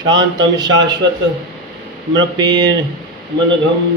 शांतं शाश्वतमनपेनघं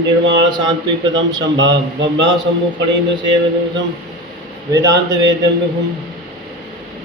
निर्वाणशान्तिप्रदं ब्रह्मसम्मुखफणीन्द्रसेवितं वेदान्तवेद्यं विभुं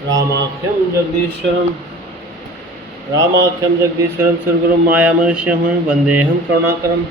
रामाख्यं जगदीश्वरं सुरगुरुं मायामनुष्यं वन्देऽहं करुणाकरं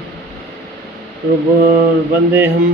वन्देऽहं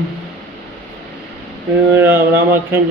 रामाख्यं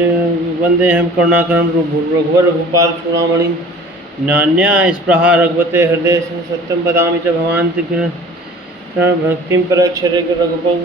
वन्देऽहं करुणाकरं रघुवर चूड़ामणिं नान्या स्पृहा रघुपते हृदय सत्यं वदामि च भवान्ति भक्तिं परक्षरे रघुपं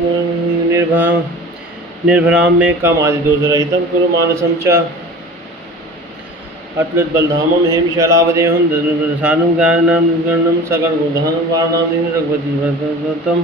निर्भरां मे कामादिदोषरहितं कुरु मानसं च अतुलितबलधामं हेमशैलावदेहं दशरथसानुं ज्ञानगणं सकलगुणधनं वाराणां रघुपतिं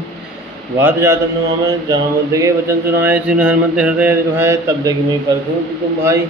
वातजातं नमामि जामोदगे वचन सुनाए श्री हनुमत हृदय भाई तब देख मैं परखूँ तुम भाई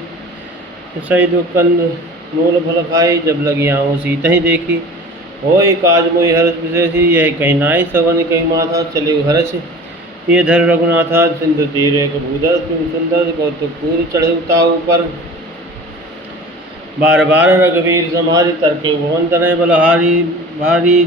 सही दुख कंद मूल फल खाई जब लगी आऊँ सीता ही देखी हो काज मोहि हर्ष विशेषी यह कहीं नाई सवन कहीं माथा चले हर्ष ये धर रघुनाथा सिंधु तीर एक भूधर तुम सुंदर कौतुक पूरी चढ़े उताऊ पर बार बार रघुवीर समारी तरके भुवन तनय बलहारी भारी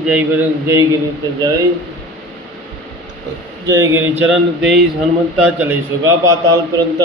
जय गिरि चरण देई हनुमंता चले सुगा पाताल तुरंत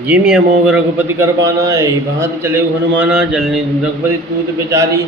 जिम मोग रघुपति करबाना यही भांति चले हनुमाना जलनी रघुपति तूत बेचारी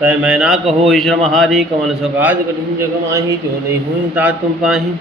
तय मैना कहो श्रम हारी कवन सकाज कठिन जग माही जो नहीं हुई तात तुम पाही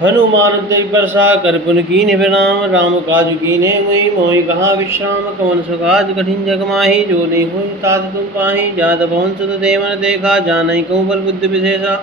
हनुमान तेग बरसा कर पुन कीन विराम राम काज कीने मुई मोहि कहा विश्राम कवन सकाज कठिन जग माही जो नहीं हुई तात तुम पाही जात पवन सुत देवन देखा जान कहूँ बल बुद्धि विशेषा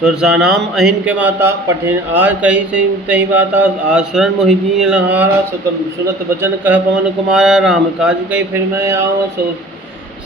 सुरसा नाम अहिन के माता पठिन आज कही से तही बाता आसुरन मोहिदीन लहारा सतल सुनत बचन कह पवन कुमारा राम काज कही फिर मैं आवा सो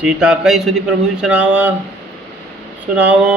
सीता कही सुधि प्रभु सुनावो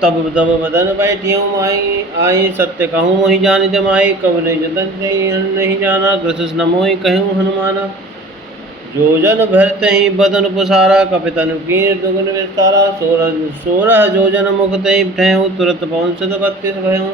तब तब बदन बैठियों माई आई सत्य कहूँ मोहि जानित माई कब नहीं जतन नहीं जाना ग्रसिस न मोहि कहूँ हनुमाना जो जन भरत ही बदन पुसारा कपितन कीन दुगुन विस्तारा सोरह जो जन मुख तही ठहूँ तुरत पवन सत 32 भयों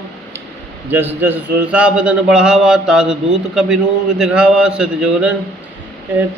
जस जस सुरसा बदन बढ़ावा तास दूत कपि रूप दिखावा सत जोरन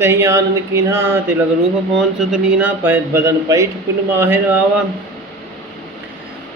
तही आनंद कीन्हा तिलक रूप पवन सुत लीना बदन पैठ पुन माहिर आवा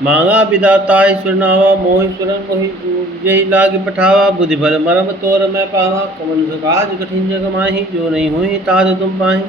मांगा विदाता सुरनावा मोहि सुरन मोहि यही लाग पठावा बुद्धि बल मरम तोर मैं पावा कमन सकाज कठिन जग माही जो नहीं हुई तात तुम पाही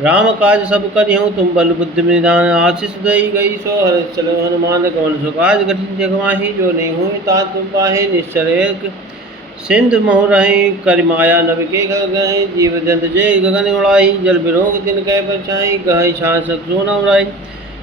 राम काज सब करिहूँ तुम बल बुद्धि निधान आशीष दई गई सो हर चलो हनुमान कमन सकाज कठिन जग माही जो नहीं हुई तात तुम पाही निश्चर एक सिंध मोह रही कर माया नव के गही जीव जंत जय गगन उड़ाई जल बिरोग दिन कह परछाई गही शासक सोना उड़ाई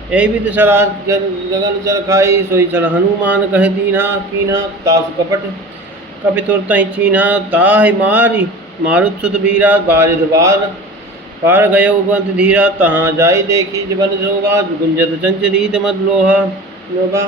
यही विद सरा गगन चल खाई सोई चल हनुमान कह दीना कीना तासु कपट कपि तुरत ही चीना ताहि मारी मारुत सुत बीरा बारिध बार पार गय उगंत धीरा तहाँ जाई देखी जीवन शोभा गुंजत चंचरीत मद लोभा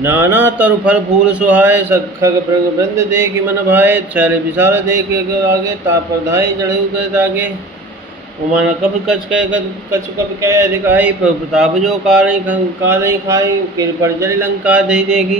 नाना तरु फल फूल सुहाय सखग वृंद देखी मन भाए छैल विशाल देख आगे तापर धाई चढ़े आगे उमान कब कछ कब कह अधिकाई प्रताप जो कारई खाई किर पर जल लंका दही देगी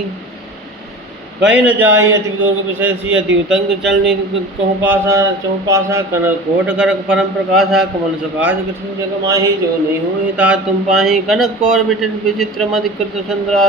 कहीं न जाई अति दुर्ग विशेषी अति उतंग चलनी कहूँ पासा कन कोट करक परम प्रकाशा कमल सकाज कठिन जग माही जो नहीं हुई तात तुम पाही कनक कौर विचित्र मधिकृत सुंदरा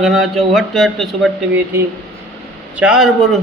घना चौहट हट सुबट बेठी चार बुर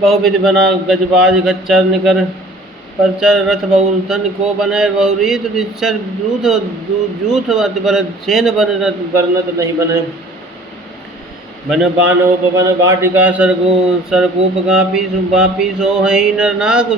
बहुविध बना गजबाज गच्चर निकर परचर रथ बहुल तन को बने बहुरीत निश्चर जूथ भरत सेन बरनत नहीं बने बन बानो पवन बाटिका सरगूप बापी सो हई नरनाग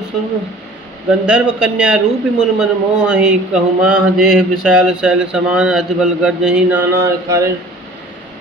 गंधर्व कन्या रूपी मुन मन मोह ही कहु माह देह विशाल शैल समान अतिबल गर्जही नाना खारे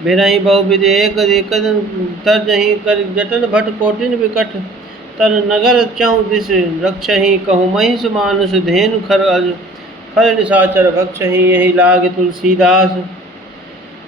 भिरही बहुविध एक तर्जही कर जटन भट कोटिन विकट तर नगर चहु दिस रक्षहि कहु महिष मानुष धेनु खर निशाचर भक्षहि यही लाग तुलसीदास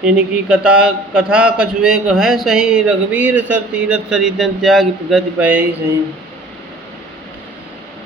इनकी कथा कछुए है सही रघुवीर सर तीरथ सरितन त्याग गति पै सही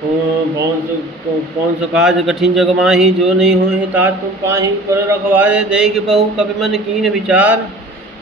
कौन सो काज कठिन जग माही जो नहीं हुए तात तुम पाही पर रखवारे देख बहु कपि मन कीन विचार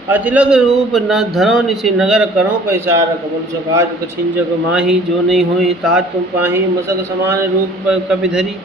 अतिलग रूप न धरो निशि नगर करो पैसार कमल सकाज कठिन जग माही जो नहीं हुई तात तुम पाही मसक समान रूप पर कपि धरी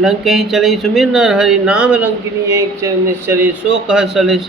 लंके ही चली सुमिर नर हरि नाम लंकिनी एक निश्चरी सो कह सलिस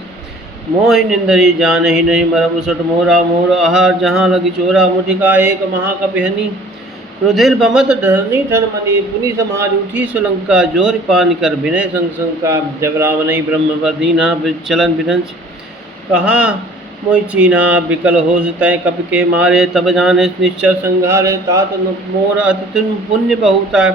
मोहि निंदरी जान ही नहीं मरम सट मोरा मोर आहार जहाँ लगी चोरा मुठिका एक महाकपि हनी रुधिर बमत धरनी ठन मनी पुनि समाज उठी सुलंका जोर पान कर विनय संशंका जब रावण ब्रह्म दीना चलन विदंश कहा मोहि चीना विकल होश तय कप के मारे तब जाने निश्चर संघारे तात मोर अति तुम पुण्य बहुता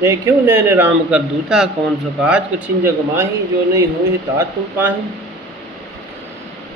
देखियो नैन राम कर दूता कौन सो काज कठिन जग माही जो नहीं हुई तात तुम पाही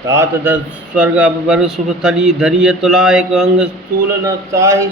तात दस स्वर्ग अबर सुख थली धरिय तुला एक अंग स्थूल न ताहि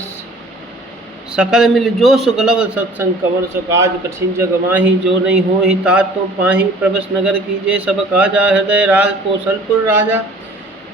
सकल मिल जो सुगलव सत्संग कवन सो काज कठिन जग माही जो नहीं होहि तात तुम पाही प्रभस नगर कीजे सब काजा हृदय राज कौशलपुर राजा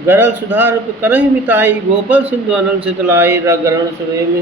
गरल सुधार करहि मिताई गोपल सिंधु अनल सितलाई रगरण सुरेम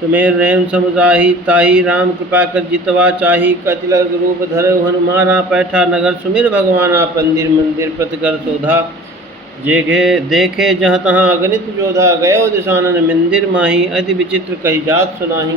सुमेर नैन समझाही ताही राम कृपा कर जितवा चाही कतिलग रूप धर हनुमाना पैठा नगर सुमिर भगवाना पंदिर मंदिर प्रतिकर शोधा जेघे देखे जहाँ तहाँ अगणित जोधा गयो दिशानन मंदिर माही अति विचित्र कही जात सुनाही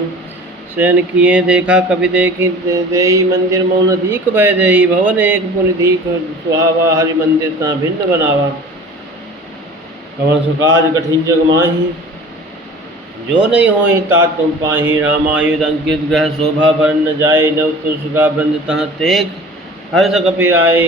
शयन किए देखा कभी देखी देही मंदिर मौन दीक भय देही भवन एक पुनि दीक सुहावा हरि मंदिर ता भिन्न बनावा कवन सुकाज कठिन जग माही जो नहीं होई तात तुम पाही रामायुध अंकित ग्रह शोभा वर्ण जाय नव तुलसुका बृंद तह तेग हर सकपि आए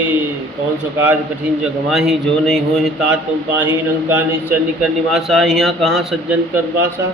कौन सो काज कठिन जग माही जो नहीं होहि तात तुम पाही लंका निश्चर निकर निवासा यहाँ कहाँ सज्जन कर बासा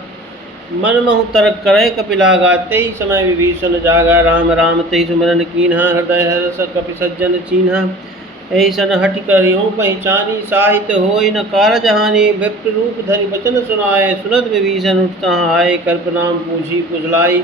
मन महु तरक करे कपिलागा तेहि समय विभीषण जागा राम राम तेहि सुमरन कीन्हा हृदय हर्ष कपि सज्जन चीन्हा ऐसन हट कर यूँ पहचानी साहित्य होय न कारज हानि विप्र रूप धरि वचन सुनाए सुनत विभीषण उठता आए कल्प नाम पूछी कुशलाई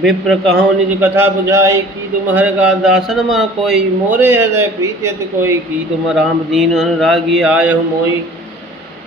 विप्र कहो निज कथा बुझाई की तुम हर का दासन मह कोई मोरे हृदय प्रीति अति कोई की तुम राम दीन अनुरागी आय मोई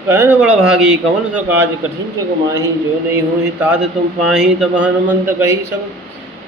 कहन बड़ भागी कवन सो काज कठिन जग माही जो नहीं होहि तात तुम पाही तब हनुमंत कही सब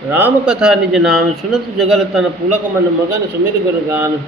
राम कथा निज नाम सुनत जगल तन पुलक मन मगन सुमिर गुण गान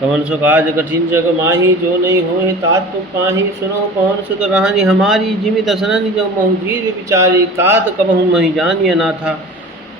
कवन सो काज कठिन जग माही जो नहीं होहि तात तुम पाही सुनो पवन सुत रहनी हमारी जिमि दसननि जो महु जीव विचारी तात कबहु महि जानिय ना था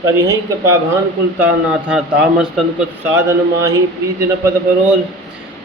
करिहै कृपा भान कुलता ना था तामस्तन कुछ साधन माही प्रीति न पद परोज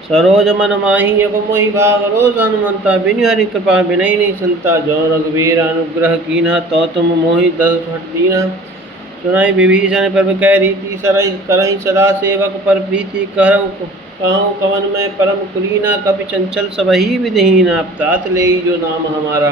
सरोज मन माही अब मोहि भाव रोज हनुमंता बिन हरि कृपा बिनय नहीं संता जो रघुवीर अनुग्रह कीन्हा तो तुम मोहि दस हट दीना सुनाई विभीषण पर कह रीति सरहि करहि सदा सेवक पर प्रीति कहूँ कवन में परम कुलीना कपि चंचल सबही विधहीना तात ले जो नाम हमारा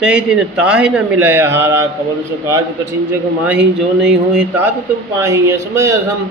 तय दिन ताहि न मिलय हारा कवन सो काज कठिन जग माही जो नहीं होहि तात तुम पाही असमय हम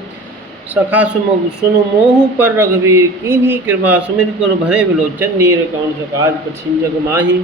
सखा सुनु मोहु पर रघुवीर कीन्ही कृपा सुमिर गुण भरे विलोचन नीर कौन सो काज कठिन जग माही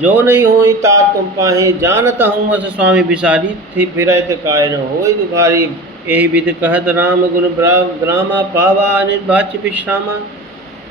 जो नहीं होई तात तुम पाहे जानत हूँ मस स्वामी बिसारी थी फिरत काय न होई दुखारी यही विध कहत राम गुण ग्रामा पावा निर्वाच्य विश्रामा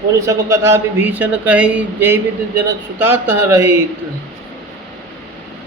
उन सब कथा विभीषण कही जय विद जनक सुता तह रही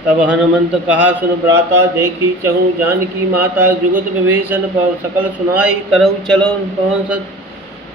तब हनुमंत कहा सुन भ्राता देखी चहु जानकी माता जुगत विभीषण पर सकल सुनाई करऊ चलो पवन सत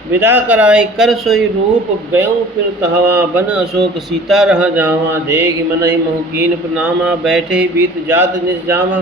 विदा कराई कर सोई रूप गयों फिर तहवा बन अशोक सीता रह जावा देख मनहि मोहकीन प्रणामा बैठे बीत जात निजामा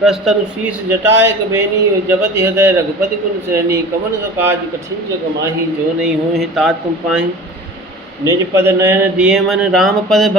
प्रस्तन शीस जटायक बेनी जबति हृदय रघुपति कुन श्रेणी कमन सो काज कठिन जग माही जो नहीं होहि तात तुम पाही निज पद नयन दिए मन राम पद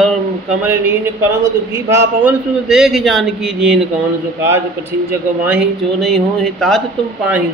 कमल नीन परम दुखी भा पवन सुन देख जानकी दीन कमन सो काज कठिन जग माही जो नहीं होहि तात तुम पाही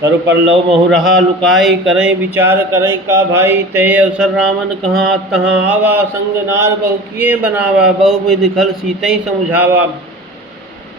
तरु पल्लव महु रहा लुकाई करें विचार करें का भाई तय अवसर रामन कहाँ तहाँ आवा संग नार बहु किए बनावा बहु विधि खल सीतई समझावा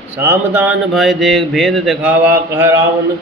सामदान भय देख भेद दिखावा कह रावण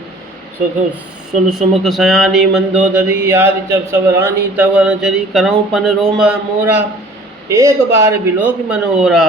सुख सुन सुमुख सयानी मंदोदरी आदि जब सब रानी तब चरी करऊँ पन रोमा मोरा एक बार बिलोक मनोरा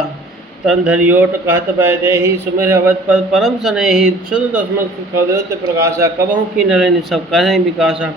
तन धरियोट कहत भय देहि सुमिर अवध पद परम सनेहि शुद्ध दसमक सुखोदय प्रकाशा कबहु की नरेन सब कहें विकासा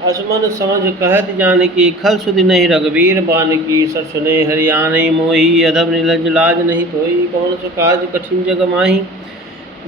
असमन समझ कहत जानकी खल सुधि नहीं रघुवीर बान की सर सुने हरियाणा मोही अधम नीलज लाज नहीं धोई कौन सो काज कठिन जग माही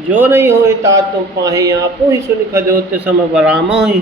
जो नहीं होई तात तुम पाही आपो ही सुन खजोत सम बरामोहि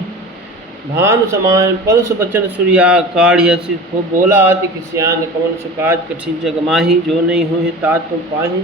भानु समान परुष बचन सूर्या काढ़िय सिर बोला अति किसियान कवन सुकाज कठिन जग माही जो नहीं हुई तात तुम पाही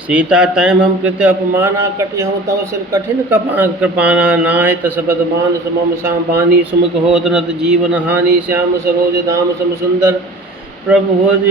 सीता तय मम कृत्य अपमाना कटि हूँ तव सिर कठिन कृपाना नाय तसबद मान समम साबानी सुमुख होत नत जीवन हानि श्याम सरोज दाम सम सुंदर प्रभु भोज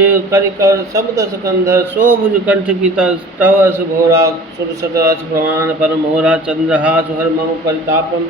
कर सब दस कंधर सो भुज कंठ की तव अस भोरा सुरसत अस प्रमाण पर मोरा चंद्रहास हर मम परितापम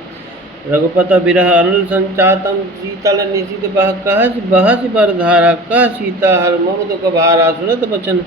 रघुपत बिरह अनल संचातम शीतल निशित बह कहस बहस बर धारा कह सीता हर मम दुख भारा सुनत बचन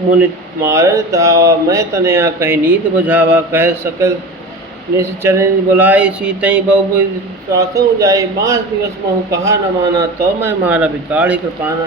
मुनि मारन धावा मैं तनया कही नीत बुझावा कह सकल निश्चरण बुलाई सीतई बहु सासों जाए मास दिवस महु कहा न माना तो मैं मारा बिकाढ़ी कृपाना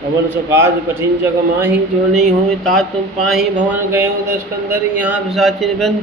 पवन सुकाज कठिन जग माही जो नहीं हुई तात तुम पाही भवन गयो दस कंधर यहाँ विसाचिन बंद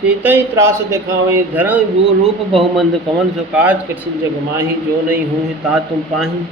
सीतई त्रास दिखावे धर्म रूप बहुमंद कवन सुकाज कठिन जग माही जो नहीं हुई तात तुम पाही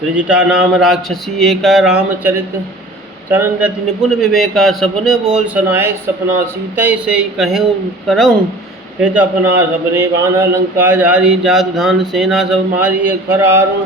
त्रिजटा नाम राक्षसी एका रामचरित चरण रति निपुण विवेका सपने बोल सुनाए सपना सीतई से कहे करऊँ हित अपना सबने बाना लंका जारी जात धान सेना सब मारी खरारुण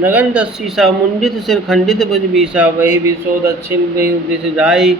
नगन दस्सीसा मुंडित सिर खंडित भुज बीसा वही विशो दक्षिण दिश जाई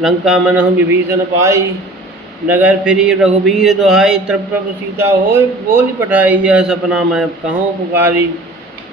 लंका मनहु विभीषण पाई नगर फिरी रघुबीर दोहाई तब प्रभु सीता हो बोली पठाई यह सपना मैं कहूँ पुकारी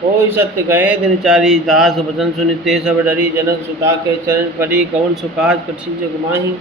कोई सत्य गए दिनचारी दास वचन सुनिते सब डरी जनक सुता के चरण पड़ी कवन सुकाज कठिन जग माही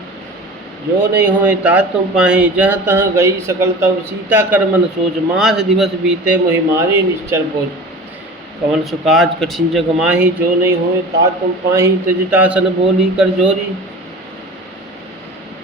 जो नहीं होए तात तुम पाही जहाँ तहाँ गई सकल तब सीता कर मन सोच मास दिवस बीते मोहि मारी निश्चर बोझ कवन सुकाज कठिन जग माही जो नहीं होए तात तुम पाही त्रिजटासन बोली कर जोरी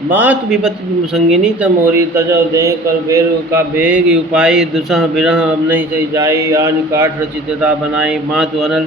मात विपत संगिनी तमोरी तजव दे कर बेर का बेग उपाय दुसह बिरह अब नहीं सही जाई आन काठ रचितता बनाई मातु अनल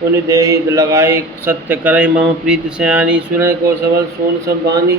पुण्य देही लगाई सत्य करई मम प्रीत सयानी सुनय को सबल सोन सब बानी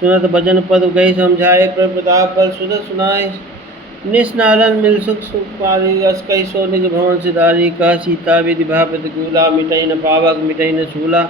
सुनत भजन पद गई समझाए प्रताप पर सुध सुनाए निस्नालन मिल सुख सुख पारी अस कही सो निज भवन सिधारी कह सीता विधि भा प्रतिकूला मिटई न पावक मिटई न शूला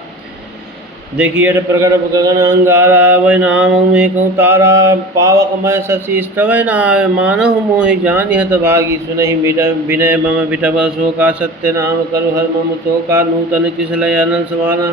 देखिए प्रकट गगन अंगारा वै नाम एक तारा पावक मैं शशि स्तवै नाम मानहु मोहि जानि हत भागी सुनहि विनय मम विटव सो का सत्य नाम करु हर मम तो का नूतन किसलय अनल समाना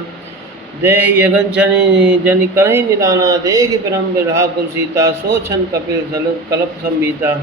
देहि यगन जनि कहि निदाना देहि परम बिरहा कुल सीता सो छन कपिल सल कलप संबीता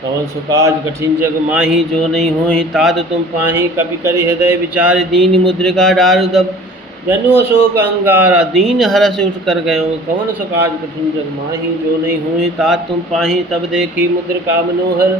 कवन सुकाज कठिन जग माही जो नहीं होहि तात तुम पाही कपि करि हृदय विचार दीन मुद्रिका डारु दब जनु अशोक अंगारा दीन हरस उठ कर गयो कवन सुकाज कठिन जग माही जो नहीं हुई तात तुम पाही तब देखी मुद्रिका मनोहर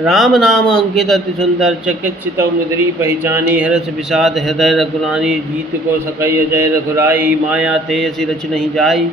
राम नाम अंकित अति सुंदर चकित मुद्री पहचानी हरस विषाद हृदय रघुरानी जीत को सकई जय रघुराई माया तेसी रच नहीं जाई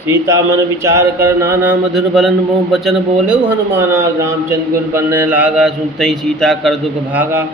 सीता मन विचार कर नाना मधुर बलन बचन बोले हनुमाना रामचंद्र गुण बनने लागा सुनते ही सीता कर दुख भागा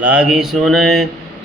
लागी सोने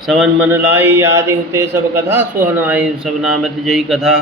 सवन मन लाई आदि हुते सब कथा सुहनाई सब नामत जई कथा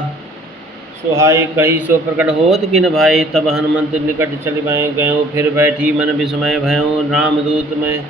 सुहाई कही सो प्रकट होत किन भाई तब हनुमंत निकट चल गयो फिर बैठी मन विस्मय भयो रामदूत में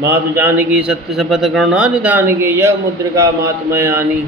मातु जानकी सत्य शपथ करुणा निधान के यह मुद्रिका मातमय आनी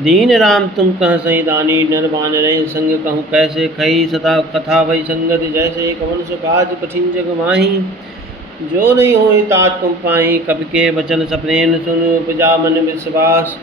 दीन राम तुम कह सही दानी निर्वाण रहे संग कहूँ कैसे खई सता कथा वही संगत जैसे कवन सुकाज कठिन जग माही जो नहीं हुई तात तुम पाही कवि के वचन सपनेन सुन उपजा मन विश्वास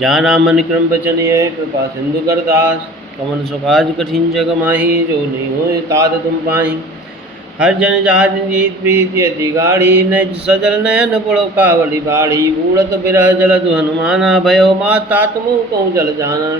जाना मन क्रम वचन ये कृपा सिंधु करदास कवन सुकाज कठिन जग माही जो नहीं हुई तात तुम पाही हर जन जहाज जीत प्रीति अति गाढ़ी न सजल नयन पुड़ कावली बाढ़ी बूढ़त बिरह जल हनुमाना भयो मा तात मुँह कहूँ जल जाना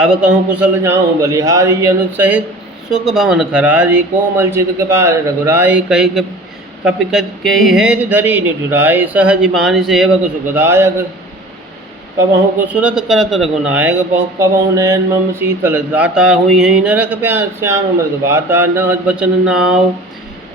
अब कहूँ कुशल जाऊँ बलिहारी अनुसहित सुख भवन खरारी कोमल चित कपाल रघुराई कही कपि के हेतु धरी निठुराई सहज मानि सेवक सुखदायक कबहु को सुरत करत रघुनायक बहु कबहु नयन मम शीतल दाता हुई है नरक प्यार श्याम मृद बाता न बचन नाव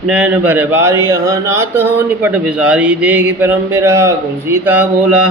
नैन भर बारी यहाँ नाथ हो निपट विसारी देख परम बिरहा कुल सीता बोला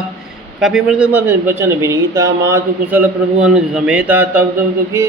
कपि मृदु वचन विनीता मातु कुशल प्रभु अनुज समेता तब तब दुखी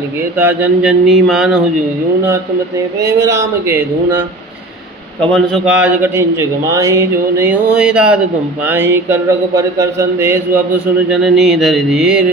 निकेता जन जननी मानहु जूना तुम ते प्रेम राम के धूना कवन सुकाज कठिन जुग माही जो नहीं हो दाद तुम पाही कर रघु पर कर संदेश अब सुन जननी धरि धीर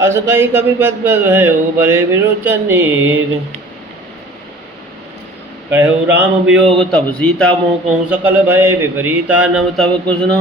अस कही कभी पद पद भयो बड़े विरोचन नीर। कहो राम वियोग तब सीता मोह कहूँ सकल भय विपरीता नव तब कुछ न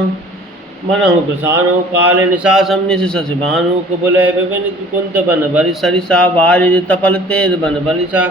मनहु प्रसानो काल निशासम निश शशि भानु कुबुलय विपिन कुंत बन बरि सरिसा बारिज तपल तेज बन बलिसा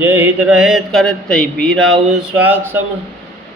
जय हित रहेत करत तई पीरा स्वाग सम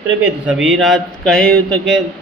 त्रिविध सबीरा कहे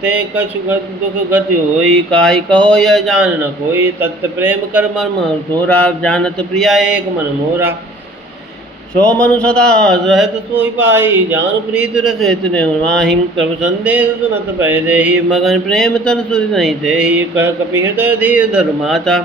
ते कछु दुख गति होई काहि कहो यह जान न कोई तत्त प्रेम कर मर्म थोरा जानत प्रिया एक मन मोरा सो मनु सदा रहत सोई पाई जान प्रीत रसित ने माहि प्रभु संदेश सुनत पै देहि मगन प्रेम तन सुध नहीं देहि कह कपि हृदय धीर धर माता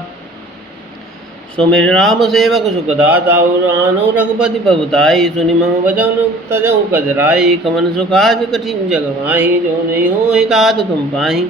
सो मेरे राम सेवक सुखदाता आनो रघुपति पवताई सुनि मम वचन तजहु कजराई कमन सुकाज कठिन जग माही जो नहीं हो तात तुम पाही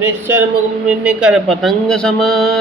निश्चर निकर पतंग सम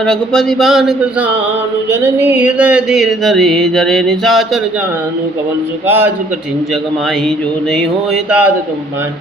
रघुपति बान कृसानु जननी हृदय धीर धरी जरे निशाचर जानु कवन सुकाज कठिन जग माही जो नहीं हो तात तुम पाए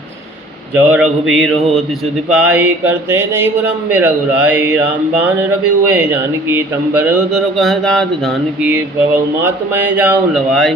जो रघुबीर होति सुधि पाई करते नहीं बुरम में रघुराई राम बान रवि हुए जानकी तंबर उदर कह दात धान की पवु मात मैं जाऊं लवाई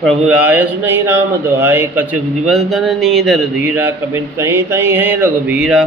प्रभु आयस नहीं राम दुहाई कछुक दिवस धन नीदर धीरा कबिन तही तही है रघुबीरा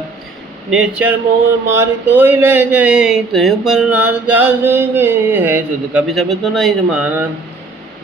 निश्चर मोह मारी तो ही ले जाए तुम पर नार जा है सुध कभी सब तो नहीं माना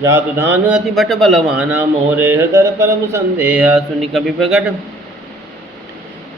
जातु धान अति भट बलवाना मोरे हृदय परम संदेहा सुनि कभी प्रकट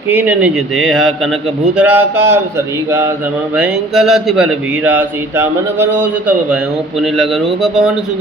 कीन निज देहा कनक भूधराकार सरीगा सम भयंकर अति बल वीरा सीता मन भरोस तब भयो पुनि लग रूप पवन सुत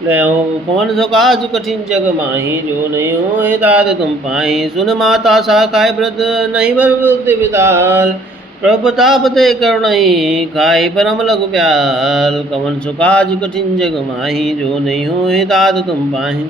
दयो कौन सुकाज कठिन जग माही जो नहीं हो तात तुम पाही सुन माता साखाय व्रत नहीं बर बुद्धि विदाल प्रभुताप ते करुणई खाई परम लघु प्याल कवन सुकाज कठिन जग माही जो नहीं हो तात तुम पाही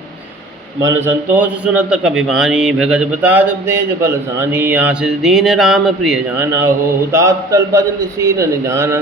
मन संतोष सुनत कभी वाणी भगज बताज तेज बल सानी आशीष दीन राम प्रिय जाना हो तात तल बजल शील निधाना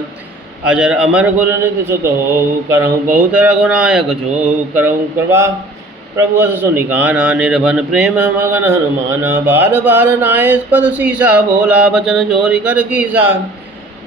अजर अमर गुरु निधि सुत हो करहु बहुत रघुनायक जो करहु कृपा प्रभु अस सुनिकाना निर्भन प्रेम मगन हनुमाना बार बार नाय पद सीसा बोला बचन जोरी कर कीसा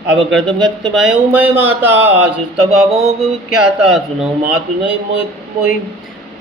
अब कृतगत मैं माता आशीष तब अभोग विख्याता सुनो मातु नहीं मोहि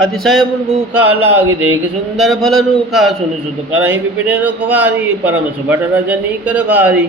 अतिशय भूखा लाग देख सुंदर फल रूखा सुन सुत करहि विपिन रुखवारी परम सुभट रजनी कर भारी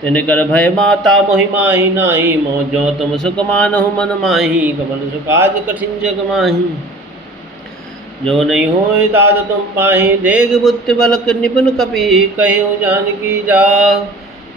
तिन कर भय माता मोहि माही नाही मोह जो तुम सुख मानहु मन माही कमन सुकाज कठिन जग माही जो नहीं हो तात तुम पाही देख बुद्धि बल निपुण कपि कहियो जानकी जा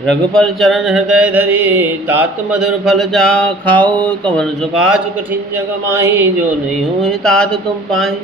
रघुपर चरण हृदय धरी तात मधुर फल जा खाओ कमन सुकाज कठिन जग माही जो नहीं हो तात तुम पाही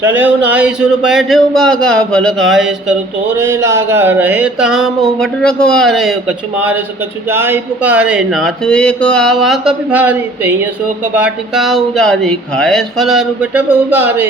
चले नाई सुर बैठे बागा फल खाए स्तर तोरे लागा रहे तहाँ मोह भट रखवारे कछु मारे कछु जाई पुकारे नाथ एक आवा कपि भारी तही शोक बाटिका उजारी खाए फल रुपटप उबारे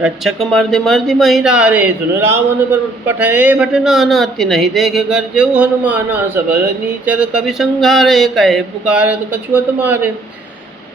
रक्षक मर्द मर्द महिरारे सुन रावण पठे भट नाना नहीं देखे गर्जे हनुमाना सबर नीचर कभी संघारे कहे पुकारे तो कछुअत मारे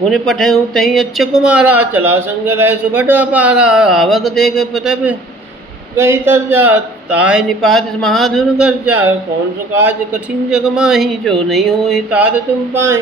उन्हें पठे तही अच्छ कुमारा चला संग रह सुबट अपारा आवक देख प्रतप गई तर जा ताहि निपात महाधुन कर जा कौन सो काज कठिन जग माही जो नहीं हो तात तुम पाही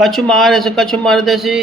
कछु मारस कछु मर्दसी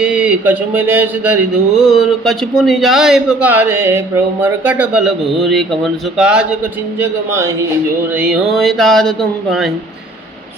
कछु मिलेस धरि दूर कछु पुनि जाय पुकारे प्रभु मरकट बल भूरी कमन सुकाज कठिन जग माही जो नहीं हो तात तुम पाही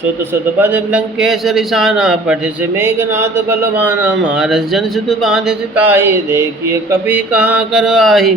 सुत सुत बद लंकेश रिसाना पठिस मेघनाथ बलवाना मारस जन सुत बांध सिताई देखिए कभी कहाँ कर आही